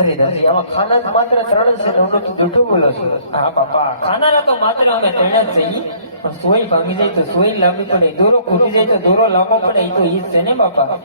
અરે દાદી આમાં ખાના માત્ર 3 છે ને તો જૂઠું બોલો છો. હા બાપા ખાનારા તો માત્ર અમે 3 જ છીએ પણ સોય ભાંગી જાય તો સોય લાંબી પડે દોરો ખૂટી જાય તો દોરો લાંબો પડે એ તો ઈ જ છે ને બાપા.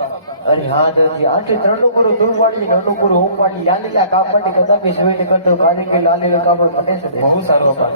અરે હા દાદી આટલી 3 નું પૂરું દૂર પાડી 3 પૂરું હોમ પાડી લાલીલા કામ પાડી કદાપી સોય કરતો કાઢી કે લાલીલો કામ પડે છે. બહુ સારું બાપા.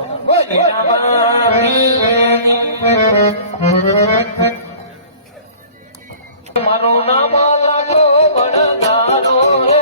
મારું નામ લાગો વડદાનો રે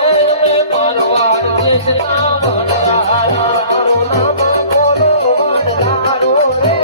મારવાડ દેશના વડદાના મારું નામ બોલો વડદાનો રે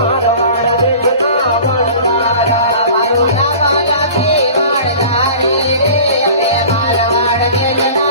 મારવાડ દેશના વડદાના મારું નામ લાગે વડદાની રે મારવાડ દેશના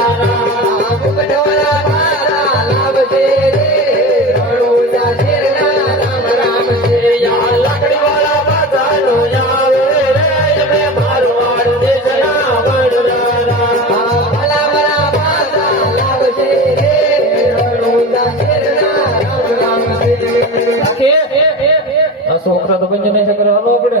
છોકરા તો બંને નહીં કરે હાલો આપણે.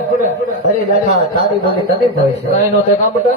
અરે દાદા તારી બોલી તને ભાઈ છે કાઈ નો તે કામ બટા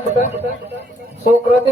છોકરા તે